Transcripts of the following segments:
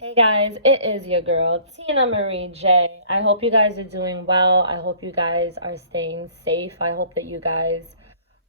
Hey guys, it is your girl, 𝙃𝙚𖖧. I hope you guys are doing well. I hope you guys are staying safe. I hope that you guys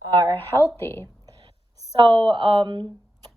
are healthy. So,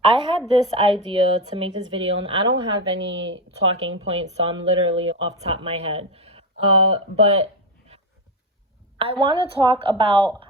I had this idea to make this video, and I don't have any talking points, so I'm literally off the top of my head. But I want to talk about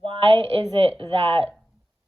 why is it that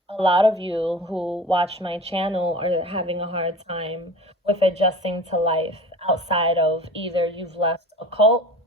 a lot of you who watch my channel are having a hard time with adjusting to life outside of either you've left a cult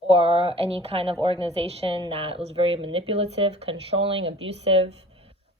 or any kind of organization that was very manipulative, controlling, abusive,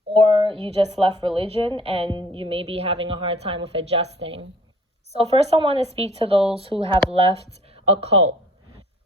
or you just left religion and you may be having a hard time with adjusting. So first I want to speak to those who have left a cult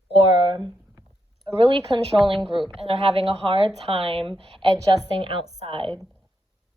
or a really controlling group and are having a hard time adjusting outside.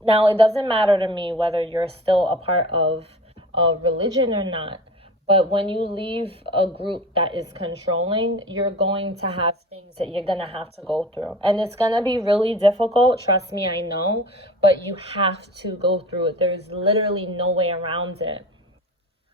Now, it doesn't matter to me whether you're still a part of a religion or not, but when you leave a group that is controlling, you're going to have things that you're going to have to go through. And it's going to be really difficult. Trust me, I know, but you have to go through it. There's literally no way around it.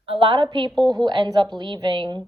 A lot of people who end up leaving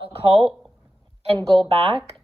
a cult and go back,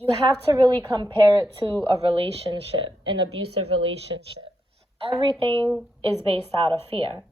you have to really compare it to a relationship, an abusive relationship. Everything is based out of fear.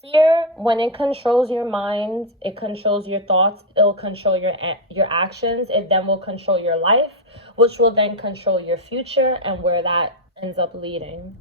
Fear, when it controls your mind, it controls your thoughts, it'll control your actions, it then will control your life, which will then control your future and where that ends up leading.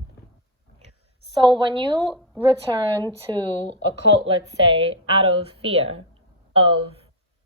So when you return to a cult, let's say, out of fear of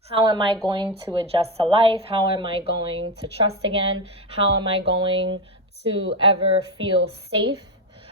how am I going to adjust to life? How am I going to trust again? How am I going to ever feel safe?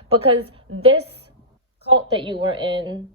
Because this cult that you were in,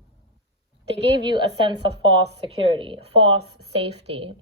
they gave you a sense of false security, false safety.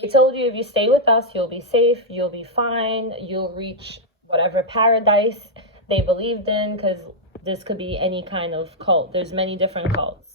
They told you if you stay with us, you'll be safe, you'll be fine, you'll reach whatever paradise they believed in, because this could be any kind of cult. There's many different cults.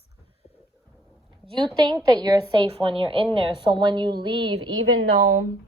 You think that you're safe when you're in there. So when you leave, even though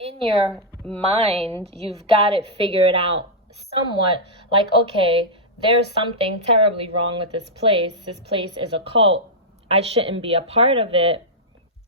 in your mind you've got it figured out somewhat, like, okay, there's something terribly wrong with this place. This place is a cult. I shouldn't be a part of it.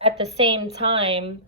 At the same time,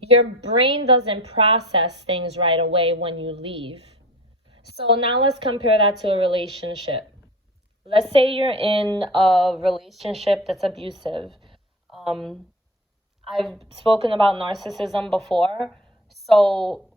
your brain doesn't process things right away when you leave. So now let's compare that to a relationship. Let's say you're in a relationship that's abusive. I've spoken about narcissism before. So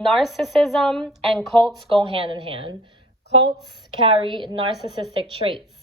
narcissism and cults go hand in hand. Cults carry narcissistic traits.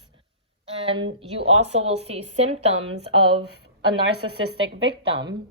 And you also will see symptoms of a narcissistic victim,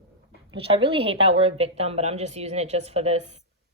which I really hate that word victim, but I'm just using it just for this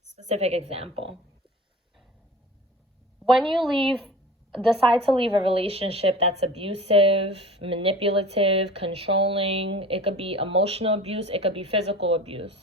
specific example. When you decide to leave a relationship that's abusive, manipulative, controlling, it could be emotional abuse, it could be physical abuse.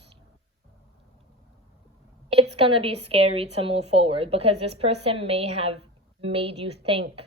It's going to be scary to move forward because this person may have made you think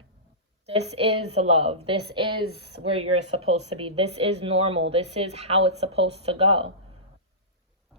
this is love, this is where you're supposed to be, this is normal, this is how it's supposed to go.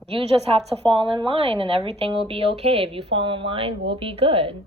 You just have to fall in line and everything will be okay. If you fall in line, we'll be good.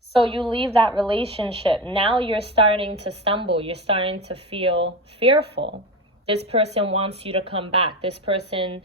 So you leave that relationship. Now you're starting to stumble. You're starting to feel fearful. This person wants you to come back. This person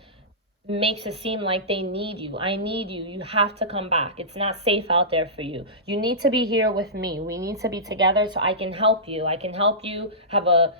makes it seem like they need you. I need you. You have to come back. It's not safe out there for you. You need to be here with me. We need to be together so I can help you. I can help you have a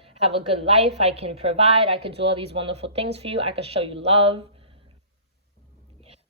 good life. I can provide. I can do all these wonderful things for you. I can show you love.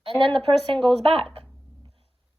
And then the person goes back.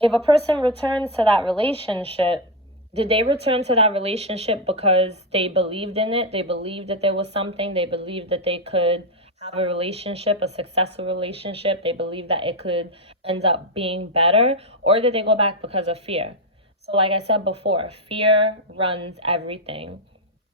If a person returns to that relationship, did they return to that relationship because they believed in it? They believed that there was something. They believed that they could have a relationship, a successful relationship. They believed that it could end up being better. Or did they go back because of fear? So like I said before, fear runs everything.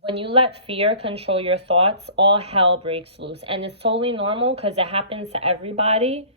When you let fear control your thoughts, all hell breaks loose. And it's totally normal because it happens to everybody.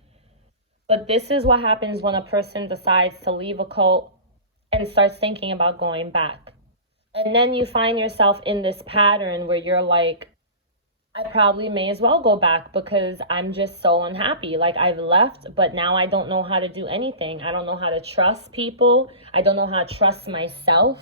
But this is what happens when a person decides to leave a cult and starts thinking about going back. And then you find yourself in this pattern where you're like, I probably may as well go back because I'm just so unhappy. Like, I've left, but now I don't know how to do anything. I don't know how to trust people. I don't know how to trust myself.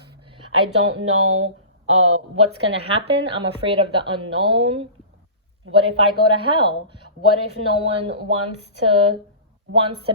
I don't know what's going to happen. I'm afraid of the unknown. What if I go to hell? What if no one wants to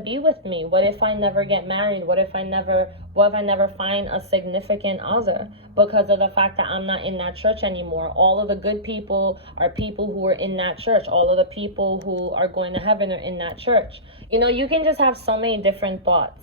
be with me? What if I never get married? What if I never find a significant other because of the fact that I'm not in that church anymore? All of the good people are people who are in that church. All of the people who are going to heaven are in that church. You know, you can just have so many different thoughts.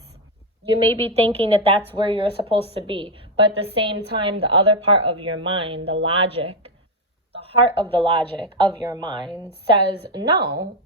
You may be thinking that that's where you're supposed to be, but at the same time, the other part of your mind, the logic, the heart of the logic of your mind says, no,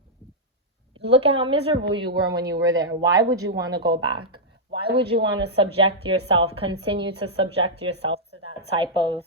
look at how miserable you were when you were there. Why would you want to go back? Why would you want to continue to subject yourself to that type of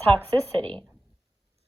toxicity?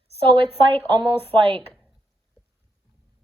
So it's like almost like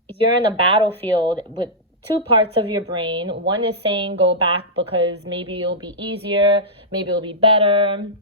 you're in a battlefield with two parts of your brain. One is saying go back because maybe it'll be easier, maybe it'll be better.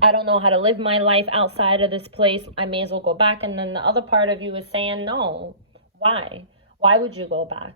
I don't know how to live my life outside of this place. I may as well go back. And then the other part of you is saying, no, why? Why would you go back?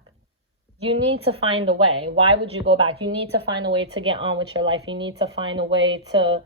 You need to find a way. Why would you go back? You need to find a way to get on with your life. You need to find a way to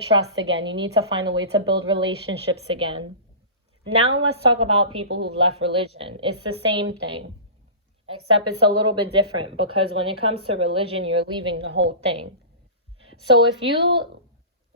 trust again. You need to find a way to build relationships again. Now let's talk about people who've left religion. It's the same thing, except it's a little bit different because when it comes to religion, you're leaving the whole thing. So if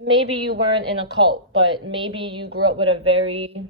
maybe you weren't in a cult, but maybe you grew up with a very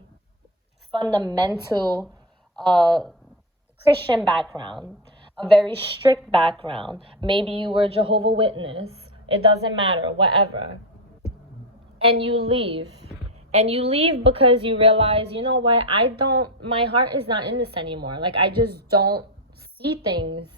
fundamental Christian background, a very strict background. Maybe you were a Jehovah's Witness. It doesn't matter, whatever. And you leave. And you leave because you realize, you know what, my heart is not in this anymore. Like, I just don't see things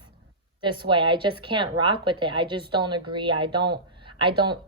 this way. I just can't rock with it. I just don't agree. I don't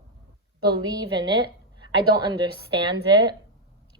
believe in it. I don't understand it.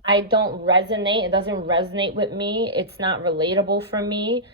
I don't resonate. It doesn't resonate with me. It's not relatable for me.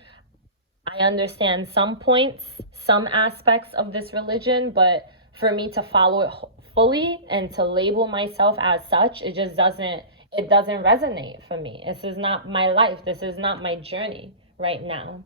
I understand some points, some aspects of this religion, but for me to follow it fully and to label myself as such, it doesn't resonate for me. This is not my life. This is not my journey right now.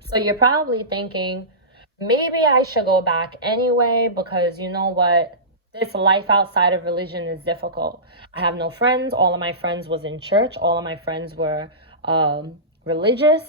So you're probably thinking, maybe I should go back anyway, because you know what? This life outside of religion is difficult. I have no friends. All of my friends was in church. All of my friends were religious.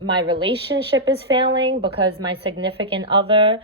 My relationship is failing because my significant other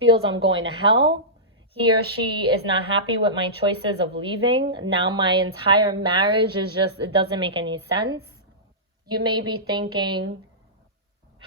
feels I'm going to hell. He or she is not happy with my choices of leaving. Now my entire marriage it doesn't make any sense. You may be thinking,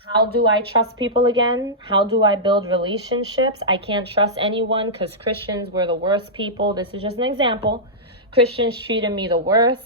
how do I trust people again? How do I build relationships? I can't trust anyone because Christians were the worst people. This is just an example. Christians treated me the worst.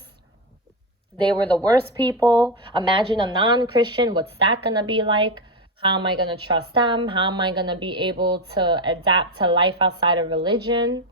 They were the worst people. Imagine a non-Christian. What's that going to be like? How am I going to trust them? How am I going to be able to adapt to life outside of religion?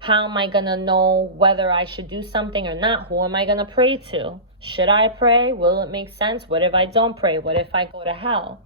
How am I going to know whether I should do something or not? Who am I going to pray to? Should I pray? Will it make sense? What if I don't pray? What if I go to hell?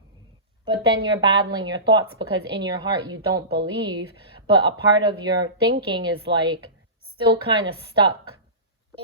But then you're battling your thoughts because in your heart you don't believe, but a part of your thinking is like still kind of stuck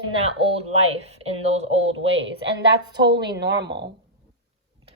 in that old life, in those old ways. And that's totally normal.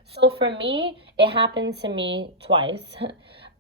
So for me, it happened to me twice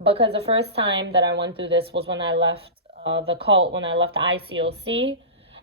because the first time that I went through this was when I left the cult, when I left the ICOC,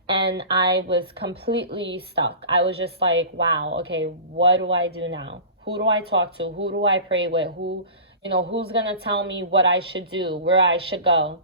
and I was completely stuck. I was just like, wow, okay, what do I do now? Who do I talk to? Who do I pray with? Who's going to tell me what I should do, where I should go?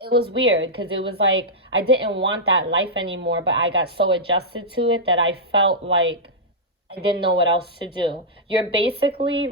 It was weird because it was like I didn't want that life anymore, but I got so adjusted to it that I felt like I didn't know what else to do. You're basically,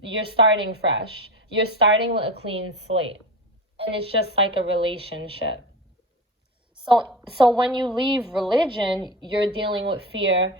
you're starting fresh. You're starting with a clean slate. And it's just like a relationship. So when you leave religion, you're dealing with fear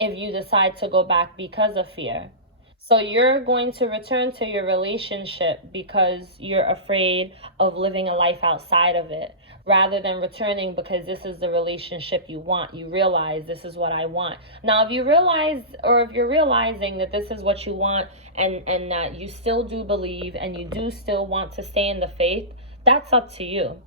if you decide to go back because of fear. So you're going to return to your relationship because you're afraid of living a life outside of it, rather than returning because this is the relationship you want. You realize this is what I want. Now, if you're realizing that this is what you want and that you still do believe and you do still want to stay in the faith, that's up to you.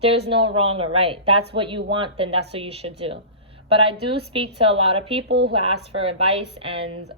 There's no wrong or right. That's what you want, then that's what you should do. But I do speak to a lot of people who ask for advice, and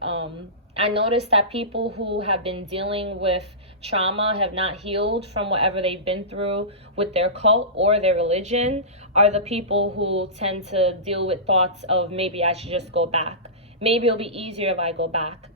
I noticed that people who have been dealing with trauma, have not healed from whatever they've been through with their cult or their religion, are the people who tend to deal with thoughts of maybe I should just go back. Maybe it'll be easier if I go back.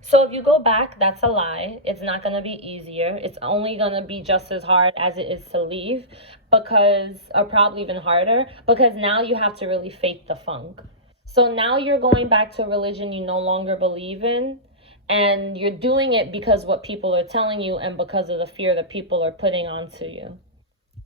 So if you go back, that's a lie. It's not going to be easier. It's only going to be just as hard as it is to leave, because, or probably even harder, because now you have to really fake the funk. So now you're going back to a religion you no longer believe in, and you're doing it because what people are telling you and because of the fear that people are putting onto you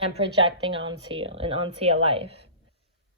and projecting onto you and onto your life.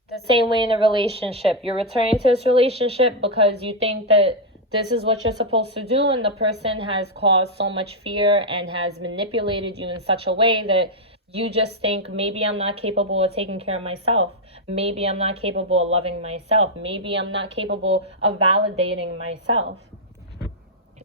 The same way in a relationship. You're returning to this relationship because you think that this is what you're supposed to do, and the person has caused so much fear and has manipulated you in such a way that you just think, maybe I'm not capable of taking care of myself. Maybe I'm not capable of loving myself. Maybe I'm not capable of validating myself.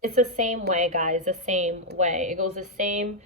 It's the same way, guys, the same way. It goes the same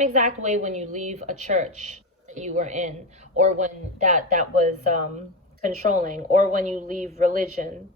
exact way when you leave a church that you were in, or when that was controlling, or when you leave religion.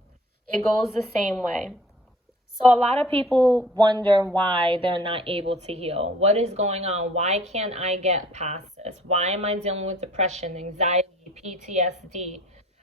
It goes the same way. So a lot of people wonder why they're not able to heal. What is going on? Why can't I get past this? Why am I dealing with depression, anxiety, PTSD?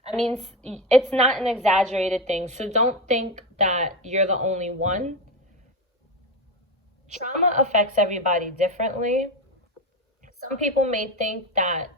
I mean, it's not an exaggerated thing. So don't think that you're the only one. Trauma affects everybody differently. Some people may think that,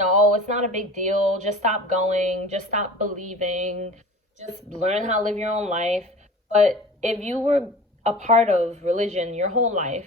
oh, it's not a big deal. Just stop going. Just stop believing. Just learn how to live your own life. But if you were a part of religion your whole life,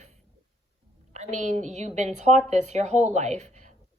I mean, you've been taught this your whole life.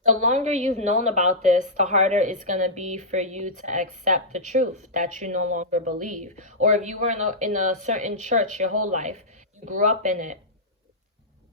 The longer you've known about this, the harder it's going to be for you to accept the truth that you no longer believe. Or if you were in a certain church your whole life, you grew up in it,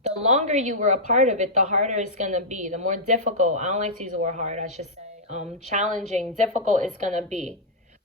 the longer you were a part of it, the harder it's going to be. The more difficult, I don't like to use the word hard, I should say, challenging, difficult it's going to be.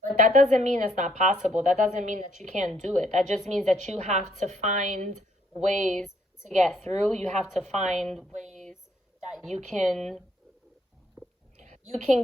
But that doesn't mean it's not possible. That doesn't mean that you can't do it. That just means that you have to find ways to get through. You have to find ways that you can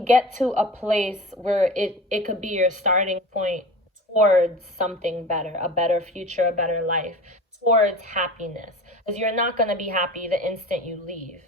get to a place where it could be your starting point towards something better, a better future, a better life, towards happiness. Because you're not going to be happy the instant you leave.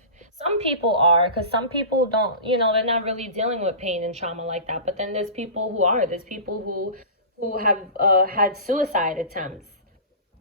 Some people are, because some people don't, they're not really dealing with pain and trauma like that. But then there's people who are. There's people who have had suicide attempts.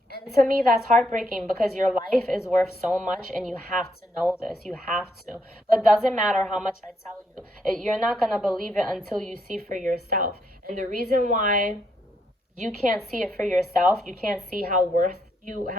And to me, that's heartbreaking, because your life is worth so much, and you have to know this. You have to. But it doesn't matter how much I tell you. You're not going to believe it until you see for yourself. And the reason why you can't see it for yourself, you can't see how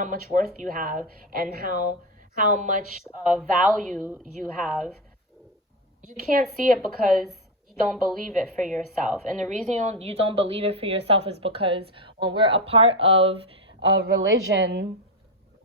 much worth you have, and how much value you have. You can't see it because you don't believe it for yourself. And the reason you don't believe it for yourself is because when we're a part of a religion,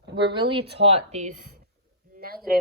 we're really taught these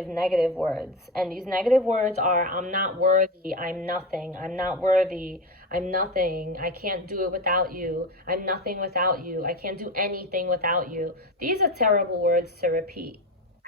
negative words. And these negative words are, I'm not worthy, I'm nothing, I'm not worthy, I'm nothing, I can't do it without you, I'm nothing without you, I can't do anything without you. These are terrible words to repeat.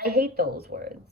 I hate those words.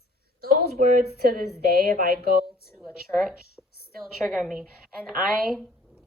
Those words to this day, if I go to a church, still trigger me. And I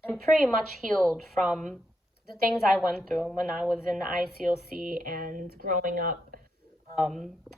am pretty much healed from the things I went through when I was in the 𝐼COC and growing up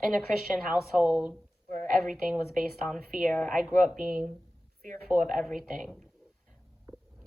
in a Christian household where everything was based on fear. I grew up being fearful of everything.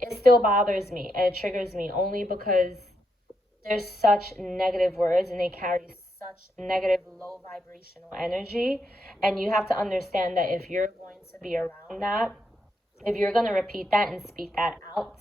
It still bothers me and it triggers me, only because there's such negative words and they carry such negative, low vibrational energy. And you have to understand that if you're going to be around that, if you're going to repeat that and speak that out,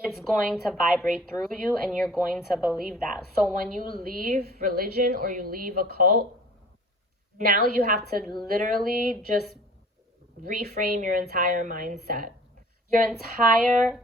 it's going to vibrate through you, and you're going to believe that. So when you leave religion or you leave a cult, now you have to literally just reframe your entire mindset. Your entire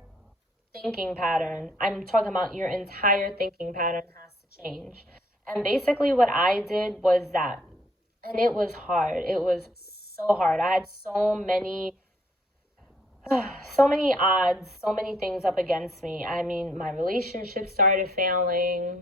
thinking pattern, I'm talking about your entire thinking pattern, has to change. And basically what I did was that. And it was hard. It was so hard. I had so many odds, so many things up against me. I mean, my relationship started failing.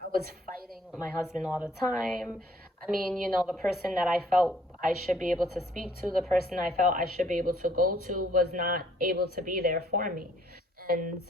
I was fighting with my husband all the time. I mean, the person that I felt I should be able to speak to, the person I felt I should be able to go to, was not able to be there for me. And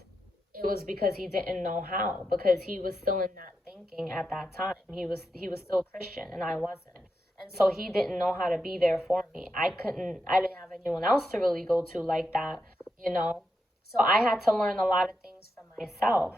it was because he didn't know how, because he was still in that thinking at that time. He was still Christian and I wasn't. And so he didn't know how to be there for me. I didn't have anyone else to really go to like that, you know. So I had to learn a lot of things for myself.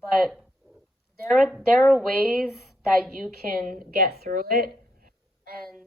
But there are ways that you can get through it. And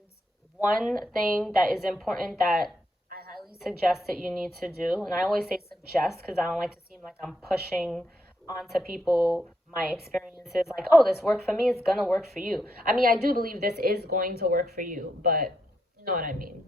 one thing that is important that I highly suggest that you need to do, and I always say suggest because I don't like to seem like I'm pushing onto people my experiences, like, oh, this worked for me, it's gonna work for you. I mean, I do believe this is going to work for you, but you know what I mean.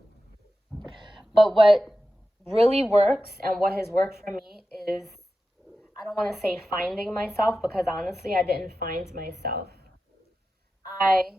But what really works and what has worked for me is, I don't want to say finding myself because honestly, I didn't find myself. I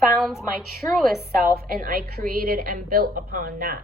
found my truest self and I created and built upon that.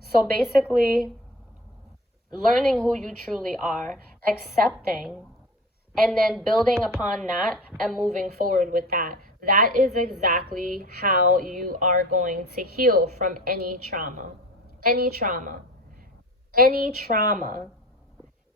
So basically, learning who you truly are, accepting, and then building upon that and moving forward with that. That is exactly how you are going to heal from any trauma. Any trauma. Any trauma.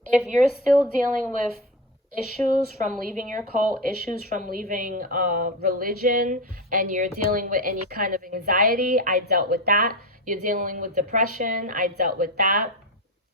If you're still dealing with issues from leaving your cult, issues from leaving religion, and you're dealing with any kind of anxiety, I dealt with that. You're dealing with depression, I dealt with that.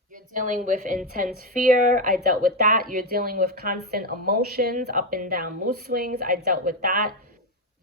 You're dealing with intense fear, I dealt with that. You're dealing with constant emotions, up and down mood swings, I dealt with that.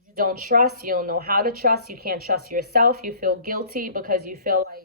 You don't trust, you don't know how to trust, you can't trust yourself, you feel guilty because you feel like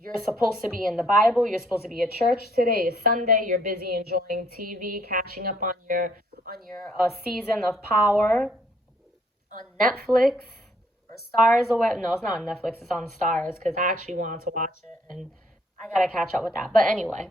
you're supposed to be in the Bible. You're supposed to be at church. Today is Sunday. You're busy enjoying TV, catching up on your season of Power on Netflix or Stars or what? No, it's not on Netflix. It's on Stars because I actually wanted to watch it and I gotta catch up with that. But anyway,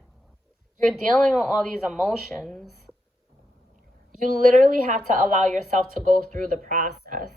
you're dealing with all these emotions. You literally have to allow yourself to go through the process.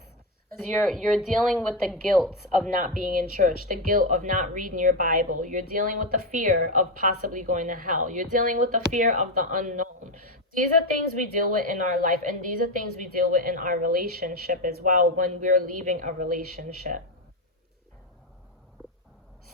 Because you're dealing with the guilt of not being in church, the guilt of not reading your Bible. You're dealing with the fear of possibly going to hell. You're dealing with the fear of the unknown. These are things we deal with in our life, and these are things we deal with in our relationship as well when we're leaving a relationship.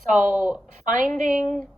So finding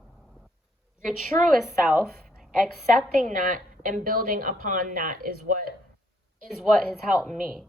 your truest self, accepting that, and building upon that is what has helped me.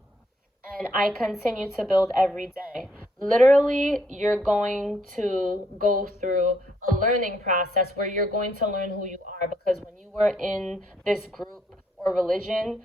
And I continue to build every day. Literally, you're going to go through a learning process where you're going to learn who you are, because when you were in this group or religion,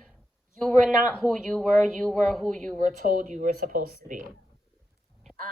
you were not who you were who you were told you were supposed to be.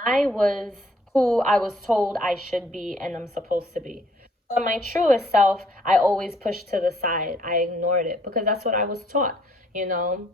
I was who I was told I should be and I'm supposed to be. But my truest self, I always pushed to the side. I ignored it because that's what I was taught. You know,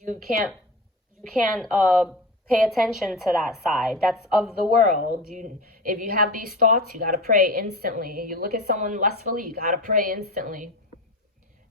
you can't pay attention to that side. That's of the world. If you have these thoughts, you gotta pray instantly. You look at someone lustfully, you gotta pray instantly.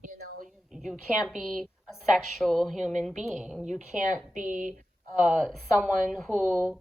You know, you can't be a sexual human being. You can't be someone who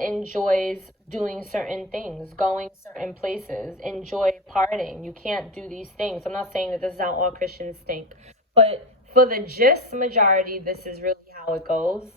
enjoys doing certain things, going certain places, enjoy partying. You can't do these things. I'm not saying that this is how all Christians think, but for the gist majority, this is really how it goes.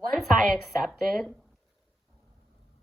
Once I accepted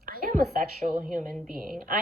I am a sexual human being. I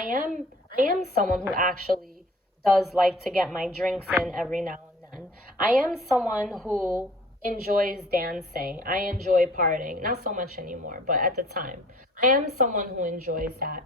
am someone who actually does like to get my drinks in every now and then. I am someone who enjoys dancing. I enjoy partying. Not so much anymore, but at the time, I am someone who enjoys that.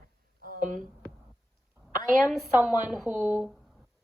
Um, I am someone who,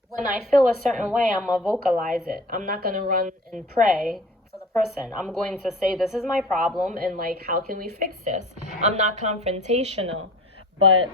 when I feel a certain way, I'm gonna vocalize it. I'm not gonna run and pray for the person. I'm going to say, this is my problem, and like, how can we fix this? I'm not confrontational, but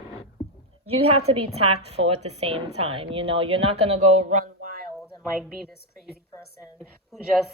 you have to be tactful at the same time. You know, you're not gonna go run wild and like be this crazy person who just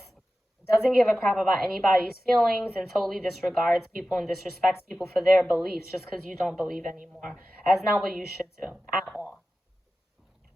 doesn't give a crap about anybody's feelings and totally disregards people and disrespects people for their beliefs just because you don't believe anymore. That's not what you should do at all.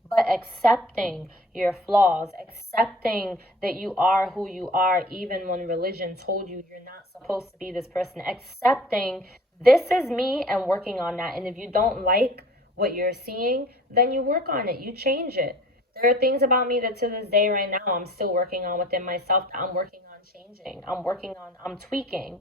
But accepting your flaws, accepting that you are who you are, even when religion told you you're not supposed to be this person, accepting this is me and working on that. And if you don't like what you're seeing, then you work on it, you change it. There are things about me that to this day right now I'm still working on within myself that I'm working on changing. I'm tweaking.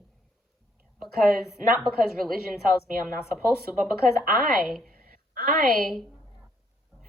Because not because religion tells me I'm not supposed to, but because I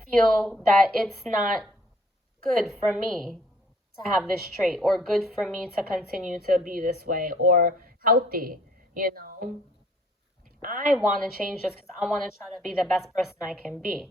feel that it's not good for me to have this trait, or good for me to continue to be this way, or healthy. You know, I want to change just because I want to try to be the best person I can be.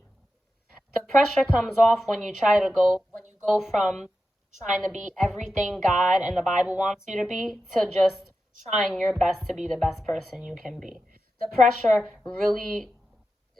The pressure comes off when you go from trying to be everything God and the Bible wants you to be to just trying your best to be the best person you can be. The pressure really,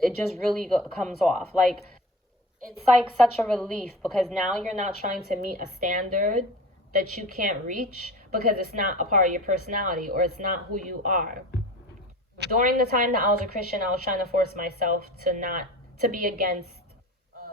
it just really comes off. Like, it's like such a relief because now you're not trying to meet a standard that you can't reach because it's not a part of your personality or it's not who you are. During the time that I was a Christian, I was trying to force myself to be against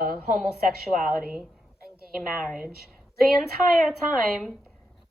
homosexuality and gay marriage. The entire time,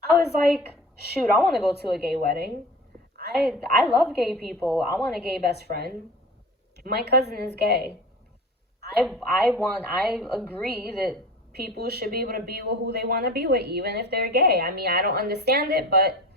I was like, shoot, I want to go to a gay wedding. I love gay people. I want a gay best friend. My cousin is gay. I agree that people should be able to be with who they want to be with, even if they're gay. I mean, I don't understand it, but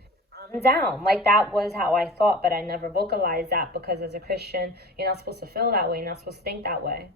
I'm down. Like, that was how I thought, but I never vocalized that because as a Christian, you're not supposed to feel that way. You're not supposed to think that way.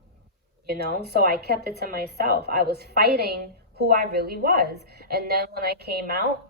So I kept it to myself. I was fighting who I really was. And then when I came out,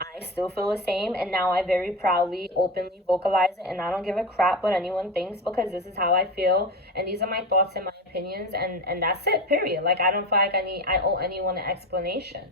I still feel the same, and now I very proudly, openly vocalize it, and I don't give a crap what anyone thinks because this is how I feel, and these are my thoughts and my opinions, and that's it, period. Like, I don't feel like I owe anyone an explanation.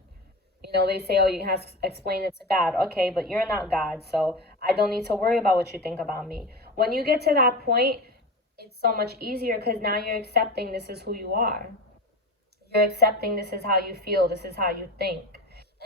They say, oh, you have to explain it to God. Okay, but you're not God, so I don't need to worry about what you think about me. When you get to that point, it's so much easier because now you're accepting this is who you are. You're accepting this is how you feel, this is how you think.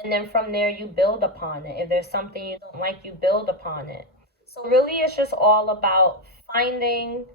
And then from there, you build upon it. If there's something you don't like, you build upon it. So really, it's just all about finding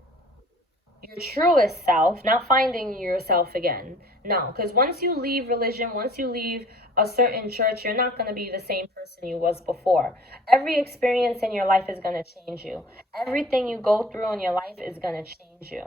your truest self, not finding yourself again. No, because once you leave religion, once you leave a certain church, you're not going to be the same person you was before. Every experience in your life is going to change you. Everything you go through in your life is going to change you.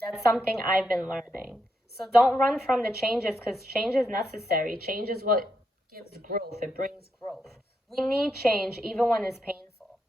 That's something I've been learning. So don't run from the changes because change is necessary. Change is what gives growth. It brings growth. We need change even when it's painful,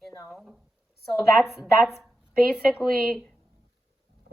you know? So that's basically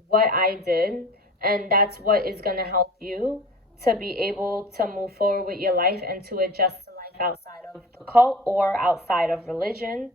what I did, and that's what is going to help you to be able to move forward with your life and to adjust to life outside of the cult or outside of religion,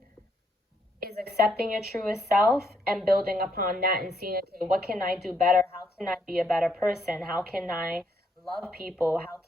is accepting your truest self and building upon that and seeing, okay, what can I do better? How can I be a better person? How can I love people? How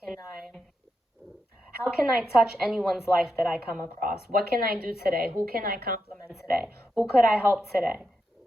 can I touch anyone's life that I come across? What can I do today? Who can I compliment today? Who could I help today?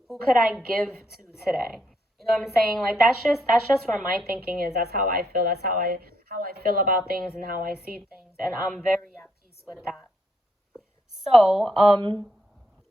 Who could I give to today? You know what I'm saying? Like, that's just where my thinking is. That's how I feel. That's how I feel about things and how I see things, and I'm very at peace with that. So,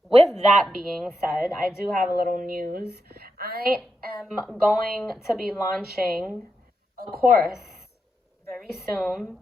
with that being said, I do have a little news. I am going to be launching a course very soon,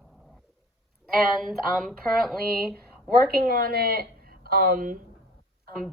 and I'm currently working on it. I'm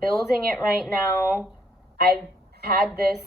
building it right now. I've had this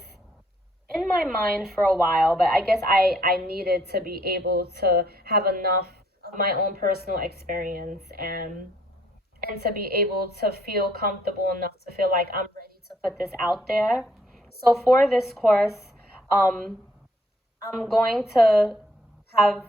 in my mind for a while, but I guess I needed to be able to have enough of my own personal experience and to be able to feel comfortable enough to feel like I'm ready to put this out there. So for this course, um, I'm going to have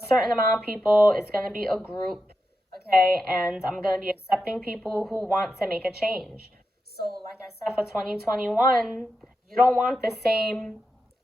a certain amount of people. It's going to be a group, okay? And I'm going to be accepting people who want to make a change. So, like I said, for 2021, you don't want the same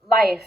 life,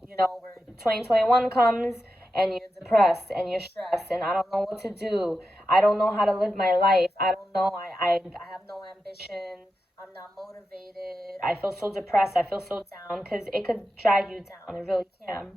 where 2021 comes and you're depressed and you're stressed and I don't know what to do. I don't know how to live my life. I don't know. I have no ambition. I'm not motivated. I feel so depressed. I feel so down because it could drag you down. It really can.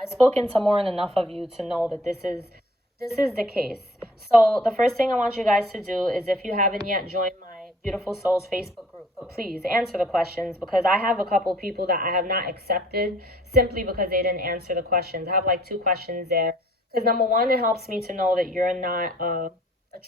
I've spoken to more than enough of you to know that this is the case. So the first thing I want you guys to do is, if you haven't yet joined my Beautiful Souls Facebook group, but please answer the questions, because I have a couple people that I have not accepted simply because they didn't answer the questions. I have like 2 questions there. Because number one, it helps me to know that you're not a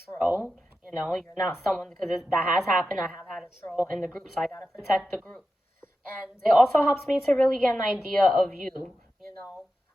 troll. You're not someone, because that has happened. I have had a troll in the group, so I got to protect the group. And it also helps me to really get an idea of you,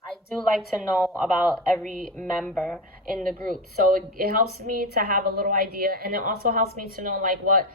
I do like to know about every member in the group. So it helps me to have a little idea, and it also helps me to know, like, what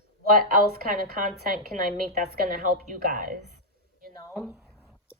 else kind of content can I make that's going to help you guys, you know?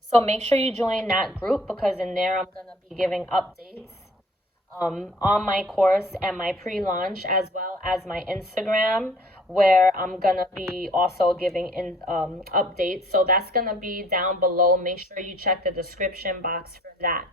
So make sure you join that group, because in there I'm going to be giving updates on my course and my pre-launch, as well as my Instagram, where I'm going to be also giving updates. So that's going to be down below. Make sure you check the description box for that.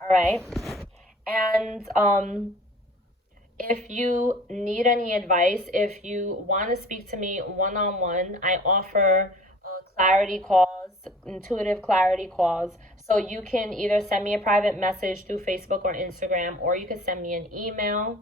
All right. And if you need any advice, if you want to speak to me one-on-one, I offer clarity calls, intuitive clarity calls. So you can either send me a private message through Facebook or Instagram, or you can send me an email.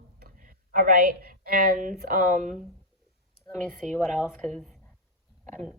All right. And let me see what else, because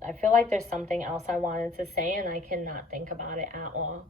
I feel like there's something else I wanted to say and I cannot think about it at all.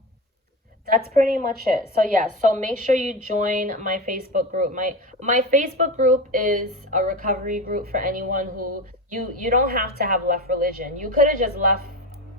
That's pretty much it. So yeah, so make sure you join my Facebook group. My Facebook group is a recovery group for anyone who you don't have to have left religion. You could have just left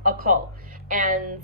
a cult, and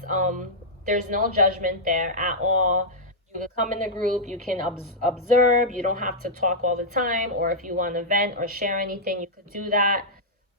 there's no judgment there at all. You can come in the group, you can observe. You don't have to talk all the time, or if you want to vent or share anything, you could do that.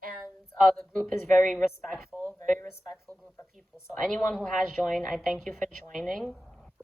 And the group is very respectful group of people. So anyone who has joined, I thank you for joining.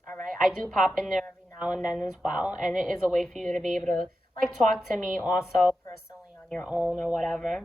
All right. I do pop in there every now and then as well. And it is a way for you to be able to like talk to me also personally on your own or whatever.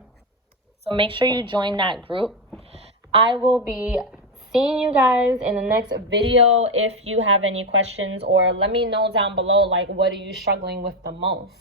So make sure you join that group. I will be seeing you guys in the next video. If you have any questions, or let me know down below, like, what are you struggling with the most?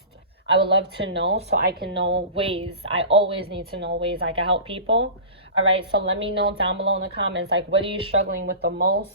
I would love to know, so I can know ways. I always need to know ways I can help people. All right, so let me know down below in the comments, like, what are you struggling with the most?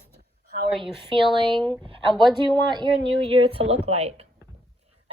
How are you feeling? And what do you want your new year to look like?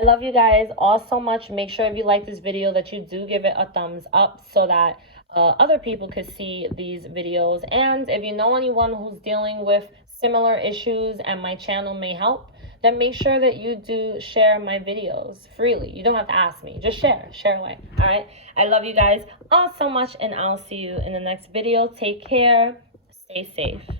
I love you guys all so much. Make sure if you like this video that you do give it a thumbs up, so that other people could see these videos. And if you know anyone who's dealing with similar issues and my channel may help, then make sure that you do share my videos freely. You don't have to ask me. Just share away. All right. I love you guys all so much, and I'll see you in the next video. Take care. Stay safe.